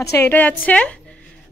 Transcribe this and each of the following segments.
আচ্ছা এটা যাচ্ছে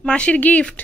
মাসির গিফট,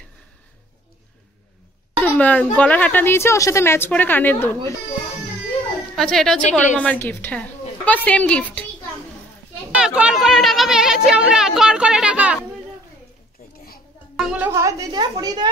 গলার হারটা দিয়েছে ওর সাথে ম্যাচ করে কানের দুল। আচ্ছা এটা হচ্ছে বড় মামার গিফট। হ্যাঁ সেম গিফট। কর করে টাকা পেয়ে গেছি আমরা, কর করে টাকা। আঙ্গুলে হাত দিয়ে দে, পড়ি দে।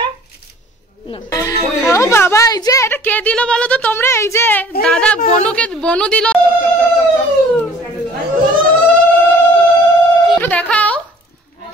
ও বাবা এই যে এটা কে দিল বলো তো তোমরা? এই যে দাদা বনু দিল। একটু দেখাও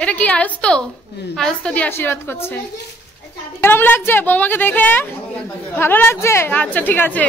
এটা কি? আয়ুস্ত দিয়ে আশীর্বাদ করছে। কেমন লাগছে বৌমাকে দেখে? ভালো লাগছে? আচ্ছা ঠিক আছে।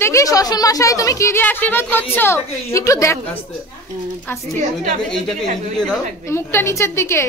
দেখি শ্বশুর মশাই তুমি কি দিয়ে আশীর্বাদ করছো একটু দেখ। আস্তে মুখটা নিচের দিকে।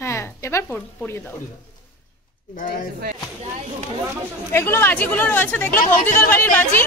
হ্যাঁ এবার পরিয়ে দাও। এগুলো বাজিগুলো রয়েছে দেখলো বৌদিদের বাড়ির বাজি,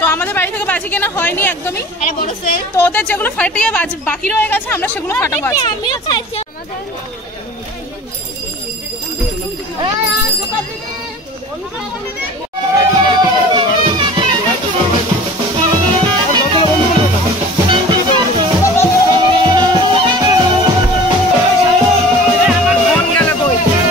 তো আমাদের বাড়ি থেকে বাজি কেনা হয়নি একদমই। তো ওদের যেগুলো ফাটিয়ে বাকি রয়ে গেছে আমরা সেগুলো ফাটাবো।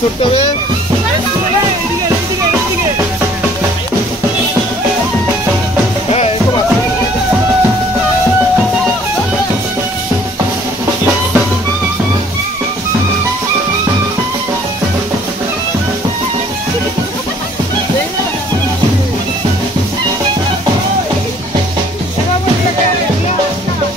ছুটতে হবে।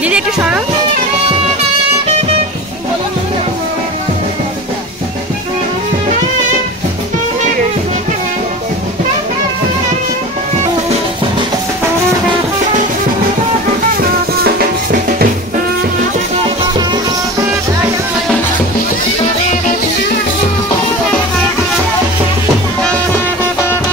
দিদি একটু সরো।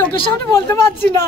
লোকের সামনে বলতে পারছি না।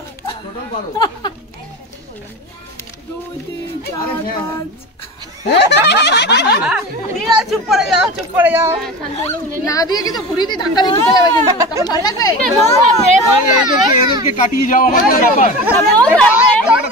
2 3 4 5 চুপ করে যাও না দিয়ে কিন্তু ঘুরি দিয়ে ধাক্কা দিয়ে ঢুকে যাবে কিন্তু তখন ভালো লাগবে। এদেরকে কাটিয়ে যাও আমাদের ব্যাপার।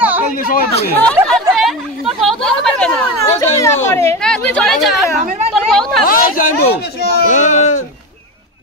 ধাক্কা দিয়ে সবাই পড়ে যাবে। তোর বউ তো পারবে না। ও চলে যা করে। হ্যাঁ তুই চলে যা। তোর বউ থাকবে। যাইবো।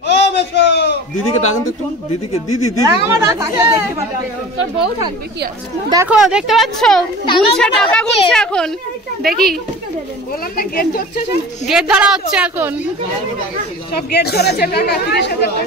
ও মেশো দিদিকে ডাকেন তো একটু। দিদিকে দিদি তোর বউ থাকবে কি আছে? দেখো দেখতে পাচ্ছো গুনছে টাকা গুনছে এখন। দেখি বললাম না গেট ধরছে, গেট ধরা হচ্ছে এখন। সব গেট ধরেছে টাকা 30,000 টাকা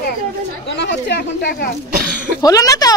গোনা হচ্ছে এখন। টাকা হলো না তো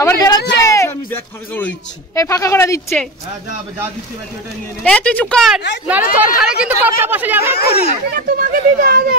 আবার বেরোচ্ছে। আমি ব্যাগ ফাঁকা করে দিচ্ছি। এই ফাঁকা করে দিচ্ছে। হ্যাঁ যা দিচ্ছি বাকি ওটা নিয়ে নে। তুই চুপ কর নালে তোর ঘরে কিন্তু কপটা বসে যাবে এক্ষুনি। তোমাকে দিতে হবে।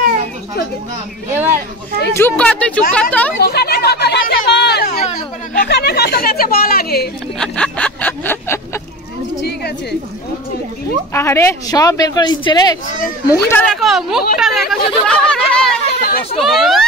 এবার চুপ কর তুই চুপ কর তো। ওখানে কত গেছে বল, ওখানে কত গেছে বল আগে। ঠিক আছে। আরে সব বের করে দিচ্ছে রে। মুখটা দেখো শুধু। কষ্ট হবে না?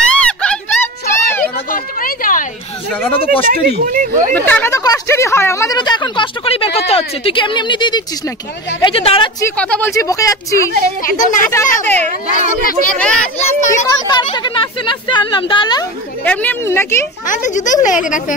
টাকাটা তো কষ্টেরই হয়, আমাদেরও তো এখন কষ্ট করে বের করতে হচ্ছে। তুই কি এমনি এমনি দিয়ে দিচ্ছিস নাকি? এই যে দাঁড়াচ্ছি কথা বলছি বকে যাচ্ছি। নাচতে নাচতে আনলাম তাহলে এমনি এমনি নাকি? আমার তো জুতো খুলে গেছে রাস্তা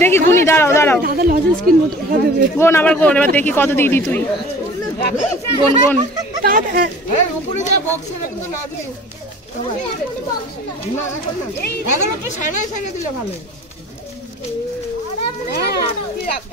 দেখি গুনি, দাঁড়াও দাঁড়াও, গোন আবার গোন, এবার দেখি কত দিদি তুই গোন গোন।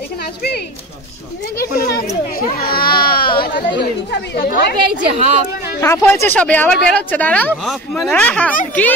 এখানে আসবি হাফ হয়েছে সবে, আবার বেরোচ্ছে, দাঁড়াও। কি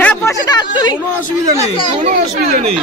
হ্যাঁ বসে থাক তুই, কোনো অসুবিধা নেই, কোনো অসুবিধা নেই,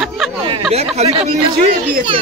ব্যাগ খালি করে নিয়েছি, ঠিক আছে?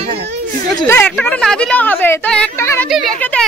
তো 1 টাকাটা না দিলেও হবে, তো 1 টাকাটা তুই রেখে দে,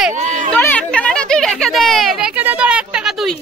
তোর 1 টাকাটা তুই রেখে দে, রেখে দে তোর 1 টাকা তুই।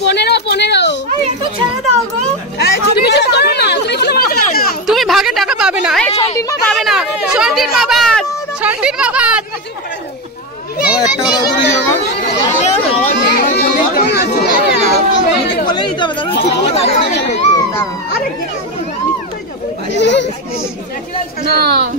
15 তুমি ভাগে টাকা পাবে না, এই সন্তির মা পাবে না, সন্তির মা বাদ, সন্তির মা বাদ।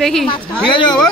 দেখি ঠিক আছে বাবা,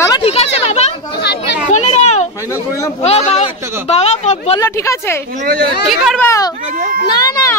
বাবা ঠিক আছে বাবা, 15 ফাইনাল করলাম। ও বাবা বললো ঠিক আছে, কি করবো? না না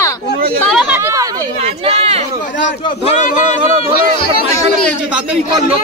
বাবা কি বলবে? ধরো ধরো ধরো ধরো, পায়খানা পেয়েছে, তাড়াতাড়ি কর, লোক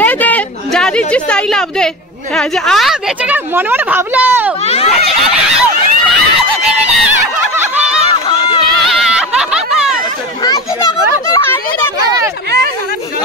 দে দে, যা দিচ্ছিস তাই লাভ দে। হ্যাঁ যে বেঁচে গেল, মনে মনে ভাবলো।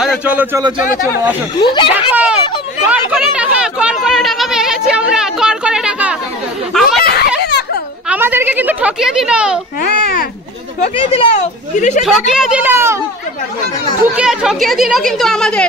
আরে চলো চলো চলো চলো, আসো। দেখো কল করে টাকা পেয়ে গেছি আমরা, কল করে টাকা। আমাদেরকে কিন্তু ঠকিয়ে দিল, হ্যাঁ ঠকিয়ে দিল, ঠকিয়ে দিল কিন্তু আমাদের।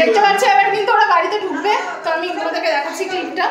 দেখতে পাচ্ছি এবার কিন্তু ওরা বাড়িতে ঢুকবে, তো আমি তোমাদেরকে দেখাচ্ছি ক্লিপটা।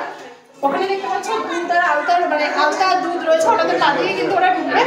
ওখানে দেখতে পাচ্ছ দুধ আর আলতা, মানে আলতা দুধ রয়েছে, ওটাতে পা দিয়ে কিন্তু ওরা ঢুকবে।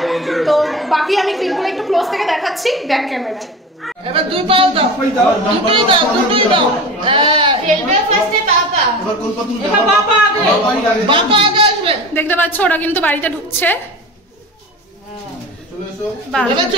তো বাকি আমি ক্লিপগুলো একটু ক্লোজ থেকে দেখাচ্ছি ব্যাক ক্যামেরায়। এবার দুই পাও দাও, দুটোই দাও, দুটোই দাও। খেলবে ফার্স্টে পাপা, এবার বাবা আগে, বাবা আগে আসবে। দেখতে পাচ্ছ ওরা কিন্তু বাড়িতে ঢুকছে।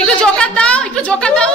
একটু জোকার দাও, একটু জোকার দাও।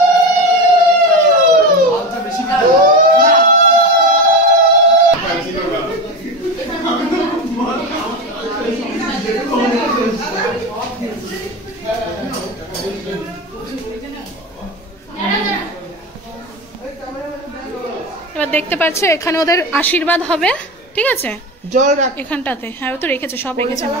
এবার দেখতে পাচ্ছ এখানে ওদের আশীর্বাদ হবে, ঠিক আছে? জল রাখ এখানটাতে, হ্যাঁ ও তো রেখেছে, সব রেখেছে না।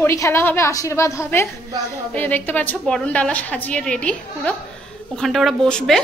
কড়ি খেলা হবে, আশীর্বাদ হবে। এই যে দেখতে পাচ্ছ বরণ ডালা সাজিয়ে রেডি পুরো, ওখানটা ওরা বসবে।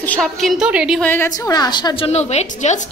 তো সব কিন্তু রেডি হয়ে গেছে, ওরা আসার জন্য ওয়েট জাস্ট।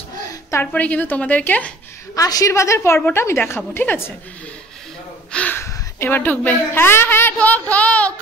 তারপরে কিন্তু তোমাদেরকে আশীর্বাদের পর্বটা আমি দেখাবো, ঠিক আছে? এবার ঢুকবে, হ্যাঁ হ্যাঁ ঢোক ঢোক।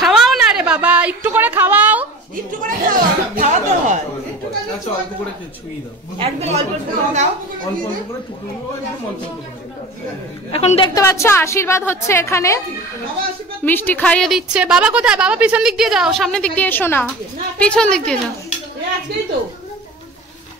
খাওয়াও না রে বাবা, একটু করে খাওয়াও, একটু করে খাও, খাওয়াতে হয়। আচ্ছা অল্প করে ছুঁই দাও, একদম অল্প অল্প করে দাও, অল্প অল্প করে টুকরো, একদম অল্প অল্প করে। এখন দেখতে পাচ্ছ আশীর্বাদ হচ্ছে এখানে, মিষ্টি খাইয়ে দিচ্ছে। বাবা কোথায়? বাবা পিছন দিক দিয়ে যাও, সামনের দিক দিয়ে এসো না, পিছন দিক দিয়ে যাও। আজকেই তো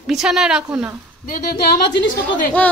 বিছানায় রাখো না, দে দে দে, আমার জিনিসপত্র দে। ও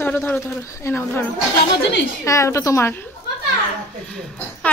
ধরো ধরো ধরো, এ নাও ধরো। আমার জিনিস, হ্যাঁ ওটা তোমার।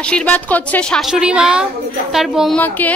আশীর্বাদ করছে শাশুড়ি মা তার বৌমাকে।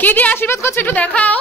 কি দিয়ে আশীর্বাদ করছে একটু দেখাও।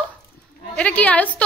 এটা কি আয়স্ত?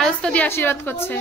আয়স্ত দিয়ে আশীর্বাদ করছে।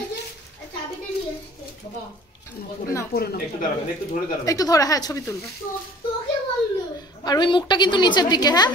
একটু ধরে, হ্যাঁ ছবি তুলবো। আর ওই মুখটা কিন্তু নিচের দিকে, হ্যাঁ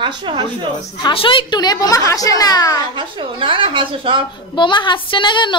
হাসো হাসো হাসো একটু রে, বোমা হাসে না, হাসো, না না হাসো সব। বোমা হাসছে না কেন?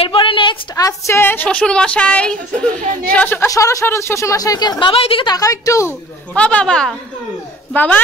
এরপরে নেক্সট আসছে শ্বশুর মশাই। সরো সরো শ্বশুর মশাইকে। বাবা এদিকে তাকাও একটু। ও বাবা, বাবা,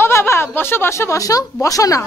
ও বাবা, বসো বসো বসো, বসো না।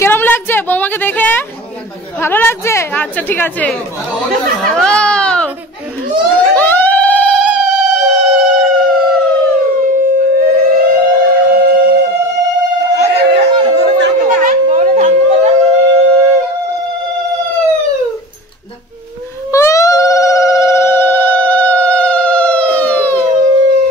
কেরম লাগছে বৌমাকে দেখে? ভালো লাগছে? আচ্ছা ঠিক আছে। ও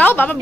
দাও বাবা।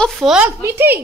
ও ফক মিটিং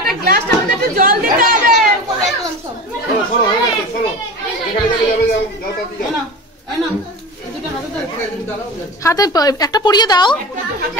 একটা গ্লাসটা মধ্যে একটু জল দিতে হবে। হাতে একটা পরিয়ে দাও,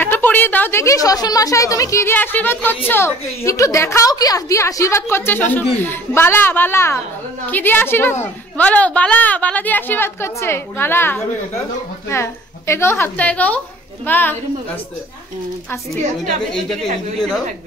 একটা পরিয়ে দাও দেখি। শ্বশুর মশাই তুমি কি দিয়ে আশীর্বাদ করছো একটু দেখাও, কি দিয়ে আশীর্বাদ করছে শ্বশুর? বালা বালা কি দিয়ে আশীর্বাদ বলো? বালা বালা দিয়ে আশীর্বাদ করছে। বালা হ্যাঁ এগো, হাতটা এগো। বাহ আস্তে,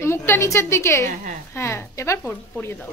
মুখটা নিচের দিকে। হ্যাঁ এবার পরিয়ে দাও।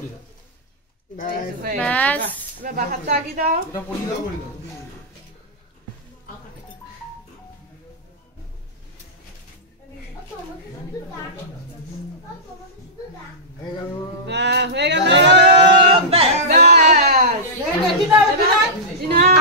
ব্যাস হাতটা আগে দাও।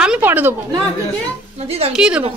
আমি পরে দেবো। কি দেবো?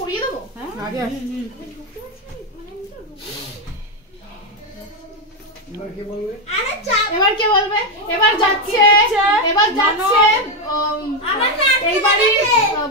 পরিয়ে দেবো। এবার কে বলবে? এবার যাচ্ছে, এবার যাচ্ছে এই বাড়ির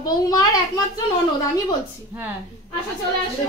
বৌমার একমাত্র ননদ, আমি বলছি। হ্যাঁ আসো, চলে আসো।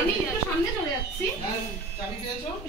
আমি একটু সামনে চলে যাচ্ছি।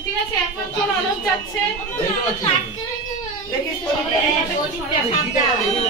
ঠিক আছে, একমাত্র ননদ যাচ্ছে।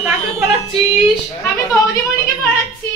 কাকে পড়াচ্ছিস? আমি বৌদিমণিকে পড়াচ্ছি।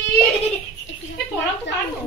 পড়াবো পারবো?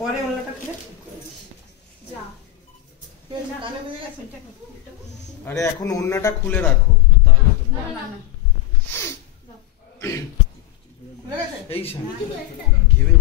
পরে ওলাটা খুলে আরে এখন ওন্নাটা খুলে রাখো, এই ঘেমে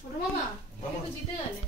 ছোট মামা জিতে গেলে।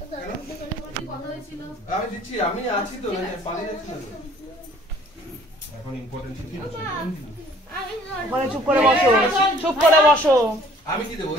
আমি দিচ্ছি, আমি আছি তো, পালিয়ে যাচ্ছি না এখন। ইম্পর্টেন্ট চুপ করে বসো, চুপ করে বসো। আমি কি দেবো?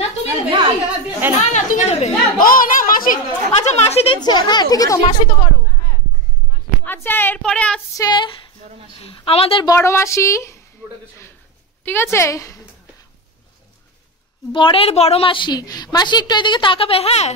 না তুমি দেবে, না না তুমি দেবে। ও না মাসি, আচ্ছা মাসি দিচ্ছে। হ্যাঁ ঠিকই তো, মাসি তো বড়। আচ্ছা এরপরে আসছে আমাদের বড় মাসি। ঠিক আছে, বরের বড় মাসি। মাসি একটু এদিকে তাকাবে। হ্যাঁ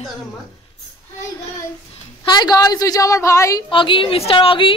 হাই গাইস, ওই যে আমার ভাই অগি, মিস্টার অগি।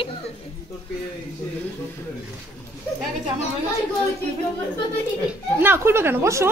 না খুলবে কেন, বসো।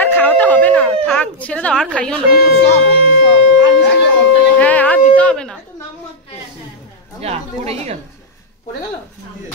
আর খাওয়াতে হবে না, থাক ছেড়ে দাও, আর খাইও না। হ্যাঁ আর দিতে হবে না,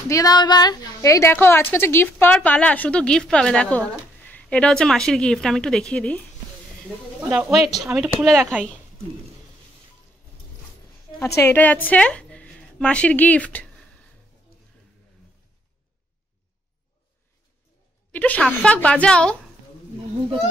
দিয়ে দাও এবার। এই দেখো আজকে হচ্ছে গিফট পাওয়ার পালা, শুধু গিফট পাবে। দেখো এটা হচ্ছে মাসির গিফট, আমি একটু দেখিয়ে দিই। দাও ওয়েট, আমি একটু খুলে দেখাই। আচ্ছা এটা যাচ্ছে মাসির গিফট। একটু শাক ফাক বাজাও।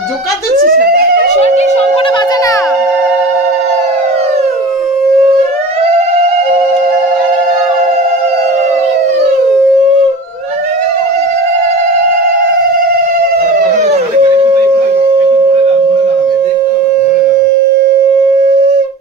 জোকার দিচ্ছিস না, শঙ্করে বাজা না।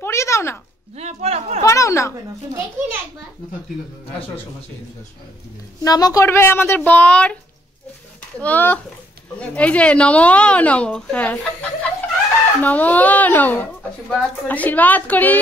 পড়িয়ে দাও না, পড়াও না। নম করবে আমাদের বর। ও এই যে নম নম, হ্যাঁ নম নম, আশীর্বাদ করি,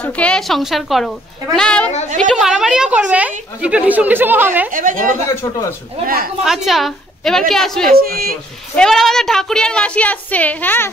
সুখে সংসার করো। না একটু মারামারিও করবে, একটু ঢিসুম ঢিসুম হবে। আচ্ছা এবার কে আসবে? এবার আমাদের ঠাকুরিয়ার মাসি আসছে। হ্যাঁ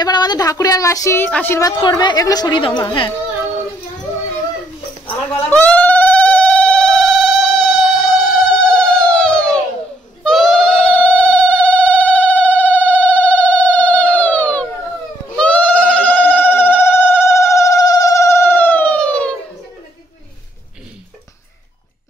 এবার আমাদের ঠাকুরিয়ার মাসি আশীর্বাদ করবে। এগুলো সরিয়ে দাও মা। হ্যাঁ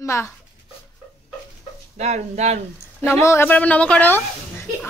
বাহ দারুন দারুন। নমো, এবার নমো করো।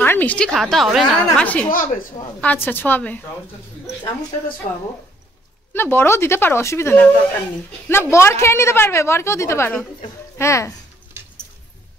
আর মিষ্টি খাওয়াতে হবে না মাসি। আচ্ছা ছোয়াবে। না বড়ও দিতে পারো, অসুবিধা নেই। না বর খেয়ে নিতে পারবে, বরকেও দিতে পারো। হ্যাঁ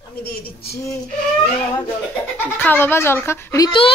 আমি দিয়ে দিচ্ছি। খা বাবা, জল খা। ঋতু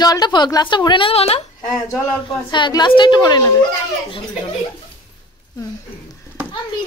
জলটা গ্লাসটা ভরে নেবে না? হ্যাঁ জল অল্প আছে। হ্যাঁ গ্লাসটা একটু ভরে নেবে।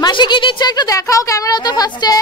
মাসি কি দিচ্ছে একটু দেখাও ক্যামেরাতে ফার্স্টে।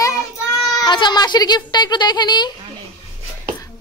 আচ্ছা মাসির গিফটটা একটু দেখে নি।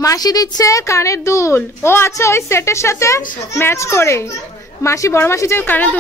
মাসি দিচ্ছে কানের দুল। ও আচ্ছা ওই সেটের সাথে ম্যাচ করে মাসি, বড় মাসি যে কানের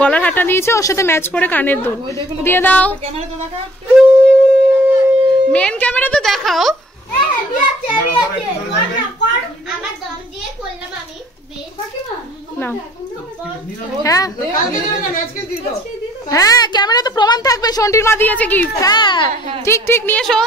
গলার হারটা দিয়েছে ওর সাথে ম্যাচ করে কানের দুল দিয়ে দাও। মেন ক্যামেরা তো দেখাও। হ্যাঁ হ্যাঁ ক্যামেরা তো প্রমাণ থাকবে সন্টির মা দিয়েছে গিফট। হ্যাঁ ঠিক ঠিক নিয়ে এসো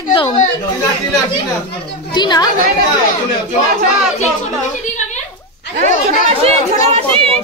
একদম। টিনা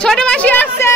ছোট মাসি আসছে।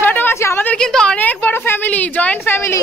ছোট মাসি আমাদের কিন্তু অনেক বড় ফ্যামিলি, জয়েন্ট ফ্যামিলি।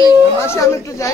আমি একটু যাই,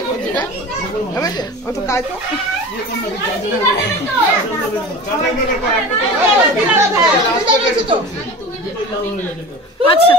একটু কাজ তো। আচ্ছা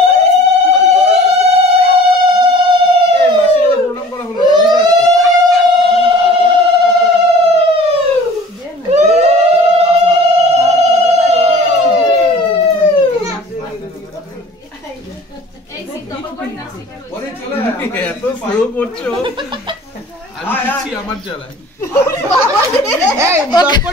আমার জ্বালা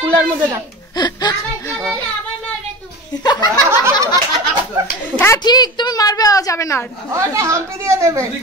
কুলার মধ্যে রাখ। হ্যাঁ ঠিক, তুমি মারবে, যাবে না।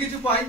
কিছু পাই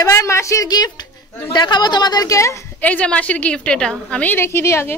এবার মাসির গিফট দেখাবো তোমাদেরকে। এই যে মাসির গিফট, এটা আমিই দেখিয়ে দিই আগে।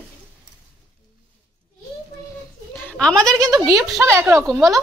আমাদের কিন্তু গিফট সব একরকম, বলো?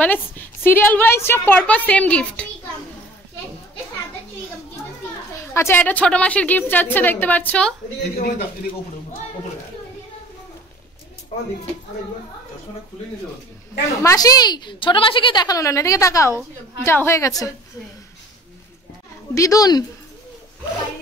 মানে সিরিয়াল ওয়াইজ সব পরপর সেম গিফট। আচ্ছা এটা ছোট মাসির গিফট যাচ্ছে, দেখতে পাচ্ছ। মাসি ছোট মাসিকে দেখানো না, এদিকে তাকাও। যাও হয়ে গেছে। দিদুন,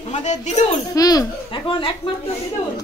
আমাদের দিদুন এখন একমাত্র দিদুন।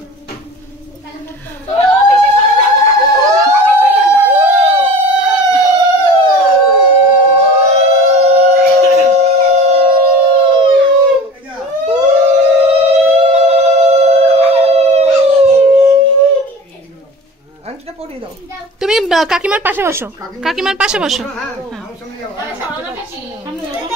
তুমি কাকিমার পাশে বসো, কাকিমার পাশে বসো।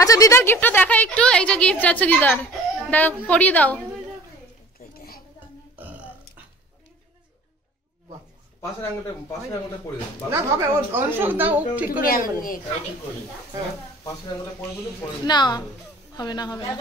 আচ্ছা দিদার গিফটটা দেখা একটু। এই যে গিফট যাচ্ছে দিদার, পরিয়ে দাও। পাশের আঙুলটা পড়ে দাও। না হবে, ওর অংশ দাও ঠিক করে নেবে। পাশের আঙুলটা পড়ে দিলে পড়ে না হবে না, হবে না।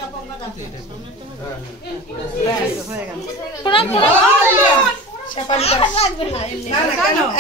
প্রণাম প্রণাম।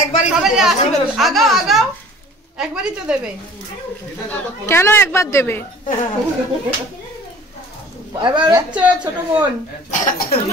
একবারই আগাও আগাও, একবারই তো দেবে। কেন একবার দেবে? এবার হচ্ছে ছোট বোন।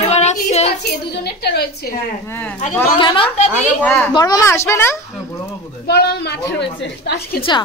এবার আসছে দুজনেরটা রয়েছে। কেন বড় মামা আসবে না? বড় মামা মাঠে রয়েছে, আজকে আচ্ছা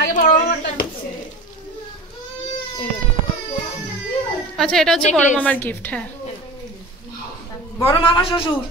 আগে বড় মামারটা দিচ্ছে। আচ্ছা এটা হচ্ছে বড় মামার গিফট। হ্যাঁ বড় মামা শ্বশুর।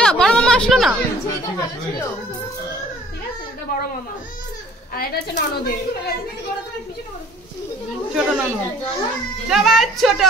যা বড় মামা আসলো না। এটা বড় মামা আর এটা হচ্ছে ননদের। ছোট ননদ, সবার ছোট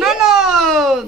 ননদ।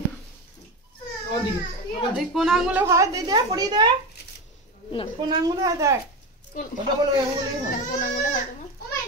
কোন আঙ্গুলে হাত দিয়ে দে, পড়িয়ে দে। কোন আঙ্গুলে হাত দেয়?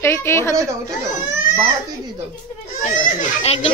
এই এই হাতে একদম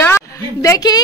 না। দেখি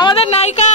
আমাদের নায়িকা,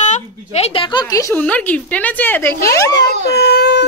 এই দেখো কি সুন্দর গিফট এনেছে। দেখি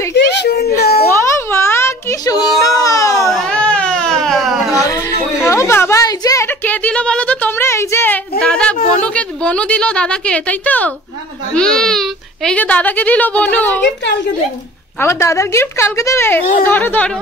দেখি সুন্দর। ও মা কি সুন্দর। ও বাবা, এই যে এটা কে দিল বলো তো তোমরা? এই যে দাদা বনুকে, বনু দিল দাদাকে, তাই তো? এই যে দাদাকে দিল বনু। আবার দাদার গিফট কালকে দেবে। ধরো ধরো,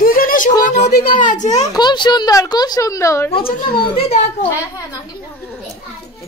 দুজনে সমান অধিকার আছে। খুব সুন্দর খুব সুন্দর। পছন্দ বলতে দেখো,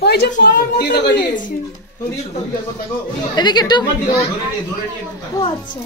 ওই যে পড়ার মতো দিয়েছি। এদিকে একটু। ও আচ্ছা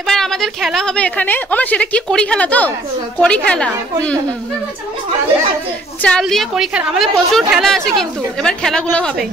এবার আমাদের খেলা হবে এখানে। ওমা সেটা কি কড়ি খেলা? তো কড়ি খেলা, চাল দিয়ে কড়ি খেলা। আমাদের প্রচুর খেলা আছে কিন্তু এবার খেলাগুলো হবে।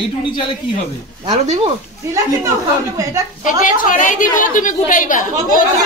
এইটুনি চালে কি হবে? আরো দিব দিলা কিন্তু এটা ছড়াই দিব, তুমি গুটাইবা।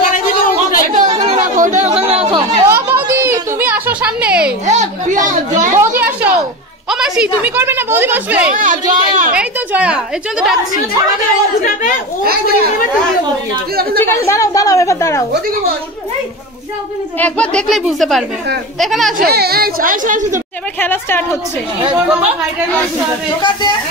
ছড়াই দিব, গুটাইবা। ও বৌদি তুমি আসো সামনে, বৌদি আসো। ও মাসি তুমি করবে না, বৌদি বসবে। এই তো জয়া, এর জন্য ডাকছি। ঠিক আছে দাঁড়াও দাঁড়াও, এবার দাঁড়াও, একবার দেখলেই বুঝতে পারবে। এখানে আসো, এবার খেলা স্টার্ট হচ্ছে।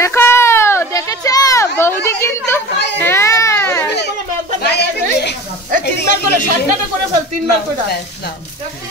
দেখো দেখেছ বৌদি কিন্তু,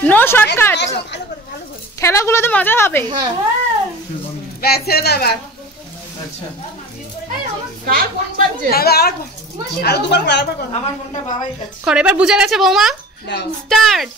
নো শর্টকাট, খেলাগুলোতে মজা হবে। এবার বুঝে গেছে বৌমা, স্টার্ট।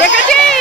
দেখেছিস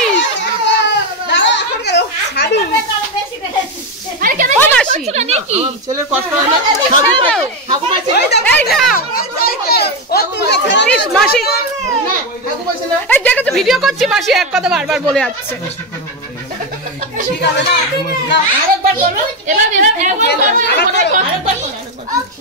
ভিডিও করছি, মাসি এক কথা বারবার বলে যাচ্ছে।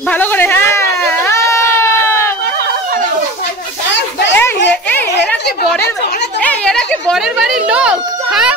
ভালো করে, হ্যাঁ। এরা কি বরের বাড়ির লোক? হ্যাঁ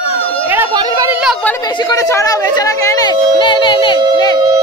এরা বরের বাড়ির লোক বলে বেশি করে ছড়াও, বেচারাকে এনে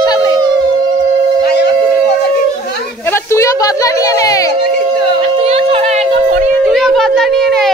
সামনে। এবার তুইও বদলা নিয়ে নে, তুইও বদলা নিয়ে নে।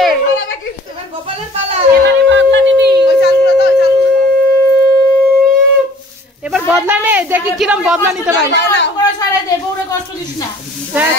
এবার বদলা নে, দেখি কিরম বদলা নিতে পারি।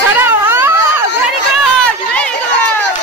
ছড়াও, ভেরি গুড, ভেরি গুড।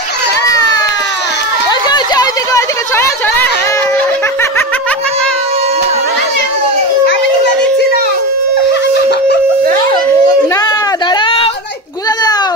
না দাঁড়াও, গুলে দাও,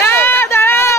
না দাঁড়াও,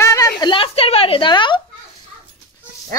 না না লাস্টের বারে দাঁড়াও,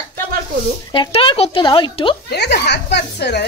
একটা বার করতে দাও একটু। হাত পাচ্ছে না,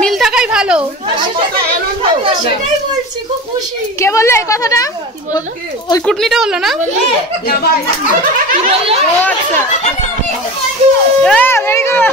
মিল থাকাই ভালো। কে বললে এই কথাটা? ওই কুটনিটা বললো না? আচ্ছা ভেরি গুড।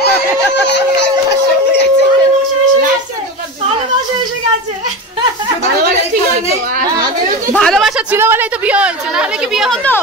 ভালোবাসা ছিল বলেই তো বিয়ে হয়েছে, না হলে কি বিয়ে হতো?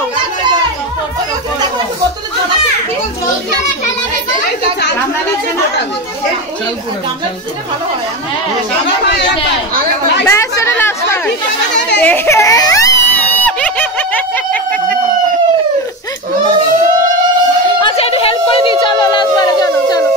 আচ্ছা একটু হেল্প করে দিই, চলো লাস্ট বারে, চলো চলো।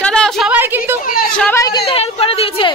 চলো সবাই কিন্তু হেল্প করে দিয়েছে।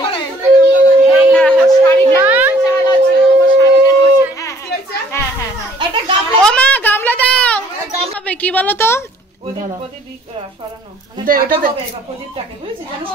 ও মা গামলা দাও। কি বলো তো?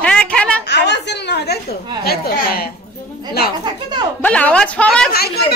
হ্যাঁ খেলা বলে আওয়াজ ফাওয়াজ,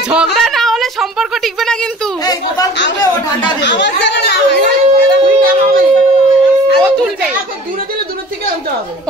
ঝগড়া না হলে সম্পর্ক টিকবে না কিন্তু।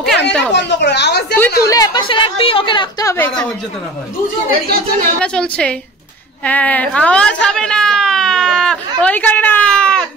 ওকে আনতে হবে, তুই তুলে এপাশে রাখবি, ওকে রাখতে হবে। চলছে, হ্যাঁ আওয়াজ হবে না, ওইখানে রাখ।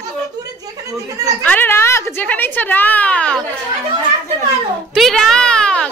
আরে রাখ, যেখানে ইচ্ছা রাখ, তুই রাখ।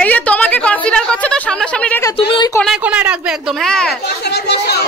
এই যে তোমাকে কনসিডার করছে তো সামনাসামনি রেখে, তুমি ওই কোনায় কোনায় রাখবে একদম। হ্যাঁ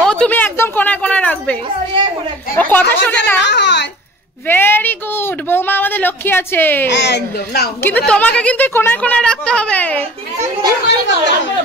ও তুমি একদম কোনায় কোনায় রাখবে, ও কথা শোনে না। ভেরি গুড, বৌমা আমাদের লক্ষ্মী আছে একদম। নাও কিন্তু তোমাকে কিন্তু কোনায় কোনায় রাখতে হবে।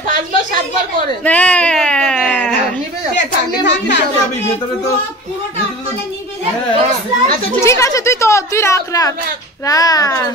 5বার 7বার করে ভেতরে তো ঠিক আছে, তুই রাখ রাখ রাখ,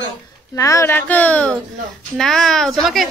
নাও রাখো, নাও তোমাকে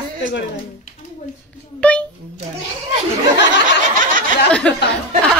আস্তে করে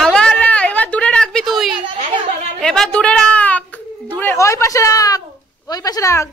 আবার এবার দূরে রাখবি তুই, এবার দূরে রাখ, দূরে ওই পাশে রাখ, ওই পাশে রাখ,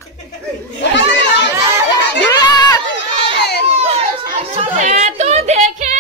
এত দেখে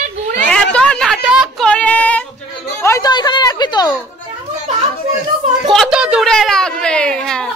এত নাটক করে ওই তো ওইখানে রাখবি তো, কত দূরে রাখবে। হ্যাঁ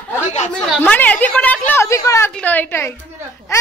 মানে এদিকে রাখলো ওদিকে রাখলো, এটাই।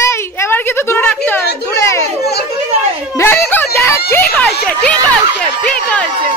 এই এবার কিন্তু দূরে রাখতে হবে, দূরে। ভেরি গুড, ঠিক হয়েছে ঠিক হয়েছে ঠিক হয়েছে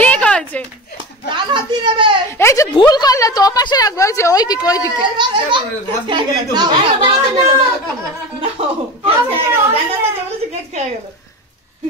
ঠিক হয়েছে। এই যে ভুল করলে তো পাশে রাখবে, ওই যে ওই দিকে ওই দিকে।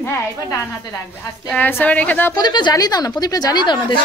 হ্যাঁ এবার ডান হাতে রাখবে আস্তে এবার রেখে দাও, প্রদীপটা জ্বালিয়ে দাও না, প্রদীপটা জ্বালিয়ে দাও না দেশ।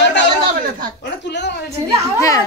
হ্যাঁ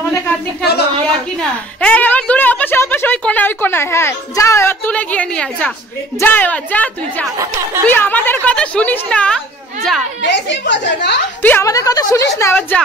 আমাদের কার্তিক ঠাকুর কি না। এই এবার দূরে অপাশে অপাশে ওই কোনায়। হ্যাঁ যা, এবার তুলে গিয়ে নিয়ে আয়, যা যা, এবার যা, তুই যা, তুই আমাদের কথা শুনিস না, যা, তুই আমাদের কথা শুনিস না, এবার যা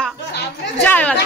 যা এবার।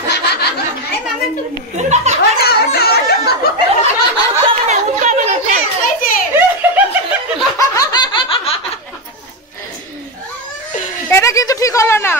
এটা কিন্তু ঠিক হলো না,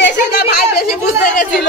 বেশি না ভাই, বেশি বুঝতে গেছিল।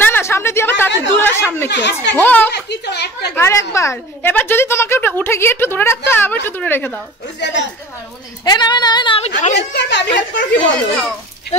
না না সামনে দিয়ে আবার তাতে দূরের সামনে কি আছে হোক আর একবার। এবার যদি তোমাকে উঠে গিয়ে একটু দূরে রাখতে হয়, আবার একটু দূরে রেখে দাও। এ না না না আমি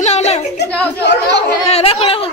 না না হ্যাঁ রাখো রাখো,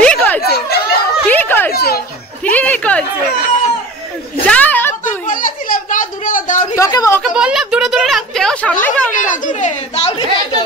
ঠিক হয়েছে ঠিক হয়েছে ঠিক হয়েছে, যা তুই। তোকে ওকে বললাম দূরে দূরে রাখতে, ও সামনে সামনে রাখতে।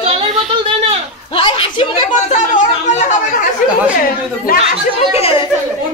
জলের বোতল দে না ভাই, হাসি মুখে করতে হবে, ওরকম করলে হবে না, হাসি মুখে না, হাসি মুখে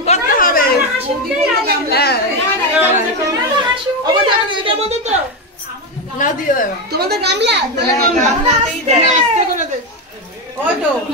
করতে হবে। তোমাদের গামলা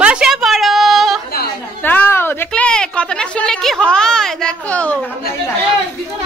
বসে পড়ো, দাও, দেখলে কথা না শুনলে কি হয়, দেখো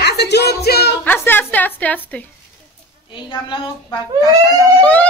আস্তে, চুপ চুপ, আস্তে আস্তে আস্তে আস্তে। এই গামলা হোক বা কাঁসার গামলা।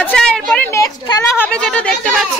আচ্ছা এরপরে নেক্সট খেলা হবে যেটা দেখতে পাচ্ছ,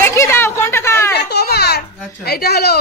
দেখি দাও কোনটা কার। তোমার এইটা হলো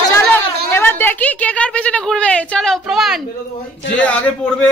চলো এবার দেখি কে কার পেছনে ঘুরবে, চলো প্রমাণ। যে আগে পড়বে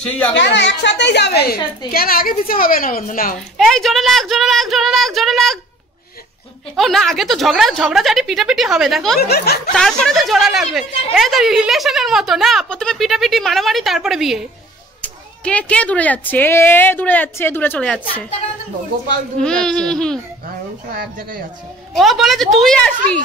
সেই আগে। কেন একসাথেই যাবে, কেন আগে পিছে হবে না? নাও এই জোরে লাগ জোরে লাগ জোরে লাগ জোরে লাগ। ও না, আগে তো ঝগড়াঝাটি পিটাপিটি হবে, দেখো তারপরে তো জোড়া লাগবে। এই তো রিলেশনের মতো না, প্রথমে পিটাপিটি মারামারি তারপরে বিয়ে। কে কে দূরে যাচ্ছে, দূরে যাচ্ছে, দূরে চলে যাচ্ছে। গোপাল এক জায়গায় আছে। ও বলেছে তুই আসবি,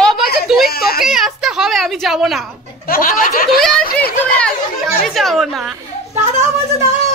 ও বলছে তুই, তোকেই আসতে হবে, আমি যাব না। ও বলছে তুই আসবি তুই আসবি, আমি যাব না। দাদা বলছে দাঁড়াও,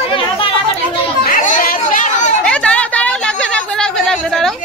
এ দাঁড়াও দাঁড়াও, লাগবে লাগবে লাগবে লাগবে, দাঁড়াও।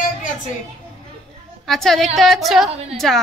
আচ্ছা দেখতে পাচ্ছ, যা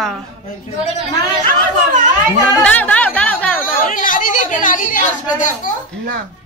দাঁড়াও দাঁড়াও দাঁড়াও দাঁড়াও দাঁড়াও,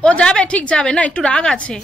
ও যাবে, ঠিক যাবে না, একটু রাগ আছে।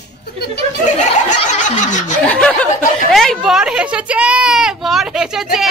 এই বর হেসেছে, বর হেসেছে।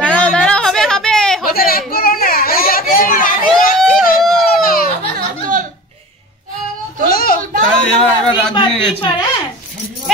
দাঁড়াও দাঁড়াও, হবে হবে হবে।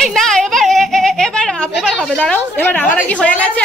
এই না, এবার এবার এবার হবে, দাঁড়াও, এবার রাগারাগি হয়ে গেছে।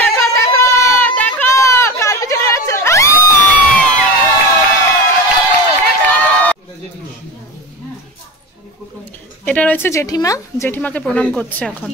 দেখো দেখো দেখো, কার পিছনে যাচ্ছে। এটা রয়েছে এসেছে জেঠিমা, জেঠিমাকে প্রণাম করছে এখন।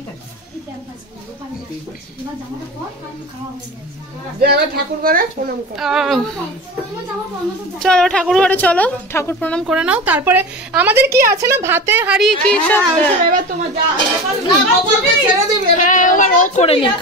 চলো ঠাকুর ঘরে চলো, ঠাকুর প্রণাম করে নাও। তারপরে আমাদের কি আছে না, ভাতে হাড়ি কি সব এবার ও করে নিক।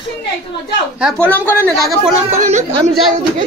হ্যাঁ প্রণাম করে নিক, আগে প্রণাম করে নিক, আমি যাই ওদিকে,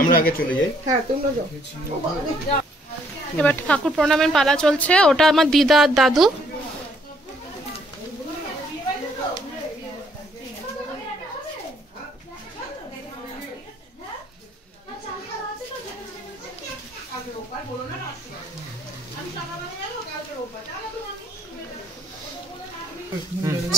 আমরা আগে চলে যাই। হ্যাঁ তোমরা যাও। এবার ঠাকুর প্রণামের পালা চলছে। ওটা আমার দিদা আর দাদু।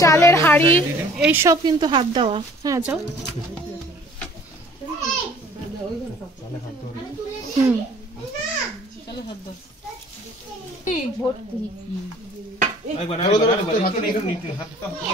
চালের হাড়ি এইসব কিন্তু হাত দেওয়া। হ্যাঁ যাও।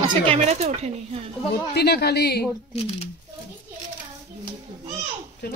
আচ্ছা ক্যামেরাতে ওঠেনি। হ্যাঁ ভর্তি না খালি ভর্তি।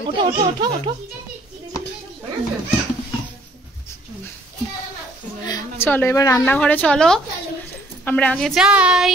ওঠো ওঠো ওঠো ওঠো। চলো এবার রান্নাঘরে চলো, আমরা আগে যাই।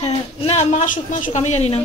হ্যাঁ না মাসুক মাসুক, আমি জানি না।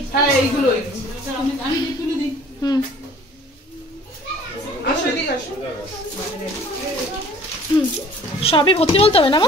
সবই ভর্তি বলতে হবে না,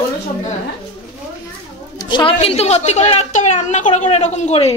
সব কিন্তু ভর্তি করে রাখতে হবে, রান্না করে করে এরকম করে।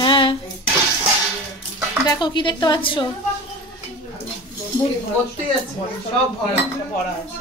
হ্যাঁ দেখো কি দেখতে পাচ্ছ, সব ভরা আছে।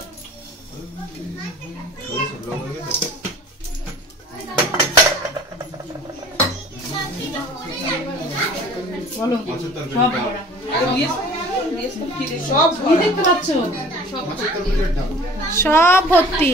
সব ভর্তি।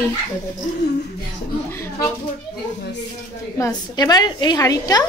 বাস এবার এই হাঁড়িটা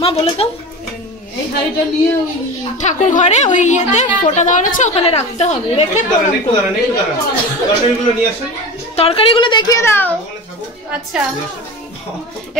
মা বলে দাও, এই হাঁড়িটা নিয়ে ঠাকুর ঘরে ওই ইয়েতে ফোঁটা দেওয়া আছে, ওখানে রাখতে হবে। রেখে তরকারিগুলো দেখিয়ে দাও। আচ্ছা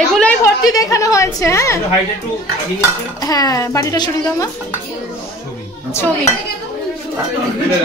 এগুলোই ভর্তি দেখানো হয়েছে। হ্যাঁ বাড়িটা সরিয়ে দাও মা, ছবি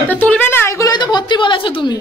তো তুলবে না, এগুলোই তো ভর্তি বলেছো তুমি।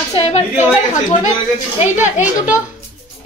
আচ্ছা এবার এইটা এই দুটো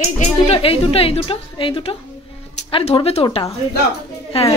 এই দুটো এই দুটো এই দুটো এই দুটো আরে ধরবে তো ওটা। হ্যাঁ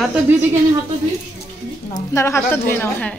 হাতটা ধুয়ে দিকে, হাতটা ধুয়ে দাঁড়া, হাতটা ধুয়ে নাও। হ্যাঁ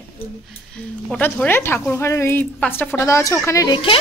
ওটা ধরে ঠাকুর ঘরের ওই 5টা ফোঁটা দেওয়া আছে ওখানে রেখে,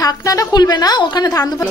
ঢাকনাটা খুলবে না, ওখানে ধান দুবার।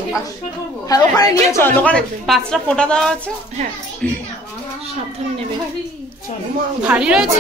হ্যাঁ ওখানে নিয়ে চল, ওখানে 5টা ফোঁটা দেওয়া আছে। হ্যাঁ সাবধানে নেবে, ভারী রয়েছে।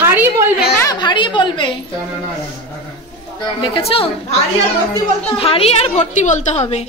ভারী বলবে না, ভারী বলবে, দেখেছো? ভারী আর ভর্তি বলতে হবে।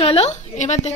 চলো এবার দেখ,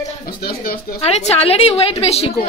আরে চালেরই ওয়েট বেশি গো।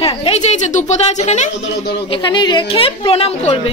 হ্যাঁ এই যে দুপদা আছে এখানে, এখানে রেখে প্রণাম করবে।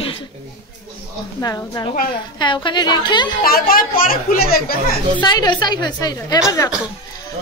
দাঁড়াও দাঁড়াও, হ্যাঁ ওখানে রেখে তারপরে পরে খুলে দেখবে। হ্যাঁ সাইড হয়ে সাইড হয়ে সাইড হয়ে এবার রাখো।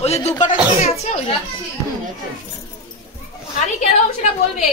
ওই যে দুপাটা কিনে আছে, ওই যে হাড়ি কেরকম সেটা বলবে।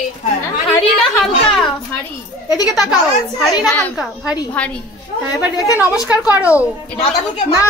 ভারী না হালকা? ভারী। এদিকে তাকাও, ভারী না হালকা? ভারী। ভারী। হ্যাঁ এবার রেখে নমস্কার করো। না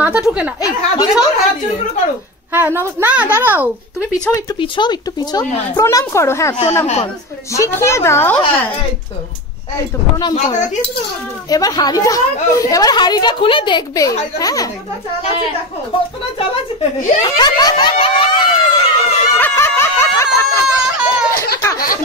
মাথা ঠুকে না, এই পিছাও, হ্যাঁ না দাঁড়াও, তুমি পিছাও, একটু পিছাও, একটু পিছাও, প্রণাম করো। হ্যাঁ প্রণাম করো, শিখিয়ে দাও। হ্যাঁ এই তো প্রণাম করো। এবার হাড়িটা খুলে দেখবে। হ্যাঁ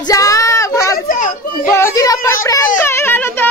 যা বৌদির উপর প্রেম করে গেল তো।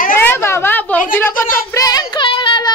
আরে বাবা বৌদির উপর তো প্রেম করে গেল।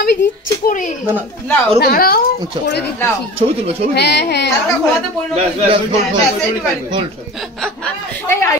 আমি দিচ্ছি করে, করে দিচ্ছি। ছবি তুলবে, ছবি হ্যাঁ হ্যাঁ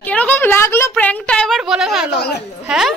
কিরকম লাগলো প্র্যাঙ্কটা এবার বলে ভালো। হ্যাঁ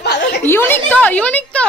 ইউনিক তো, ইউনিক তো।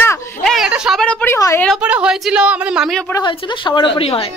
না এই এটা সবার উপরই হয়, এর উপরে হয়েছিল, আমাদের মামির উপরে হয়েছিল, সবার উপরই হয়।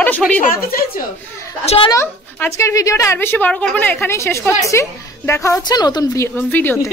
ওটা সরিয়ে দেবো। চলো আজকের ভিডিওটা আর বেশি বড় করবো না, এখানেই শেষ করছি। দেখা হচ্ছে নতুন ভিডিওতে।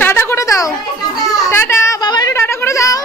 টাটা করে দাও, টাটা বাবা, একটু টাটা করে দাও।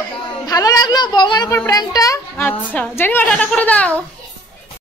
ভালো লাগলো বৌমার উপর প্র্যাঙ্কটা? আচ্ছা জেনিমা টাটা করে দাও।